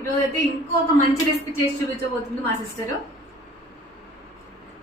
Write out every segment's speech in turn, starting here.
ఈరోజు అయితే ఇంకొక మంచి రెసిపీ చేసి చూపించబోతుంది మా సిస్టర్.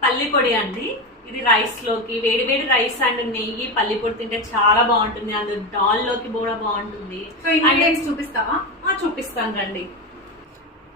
పల్లి పొడి అండి. ఇది రైస్ లోకి వేడి వేడి రైస్ అండ్ నెయ్యి పల్లి పొడి తింటే చాలా బాగుంటుంది. అందులో దాల్ లోకి కూడా బాగుంటుంది. సో ఇంగ్రీడియంట్స్ చూపిస్తావా? చూపిస్తాను రండి.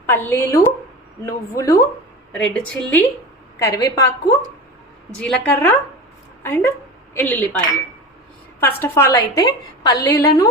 పల్లీలు, నువ్వులు, రెడ్ చిల్లీ, కరివేపాకు, జీలకర్ర అండ్ ఎల్లుల్లిపాయలు. ఫస్ట్ ఆఫ్ ఆల్ అయితే పల్లీలను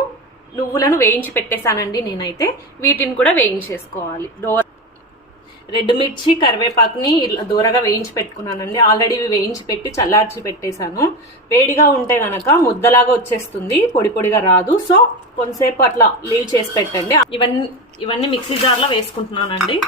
నువ్వులను వేయించి పెట్టేశానండి. నేనైతే వీటిని కూడా వేయించేసుకోవాలి. రెడ్ మిర్చి కరివేపాకుని ఇలా దూరగా వేయించి పెట్టుకున్నానండి. ఆల్రెడీ ఇవి వేయించి పెట్టి చల్లార్చి పెట్టేశాను. వేడిగా ఉంటే గనక ముద్దలాగా వచ్చేస్తుంది, పొడి పొడిగా రాదు. సో కొంతసేపు అట్లా లీవ్ చేసి పెట్టండి. ఇవన్నీ మిక్సీ జార్లో వేసుకుంటున్నానండి.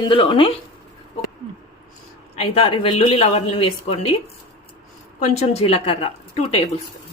ఇందులోనే 5-6 వెల్లుల్లి లవర్లు వేసుకోండి. కొంచెం జీలకర్ర 2 టేబుల్ స్పూన్,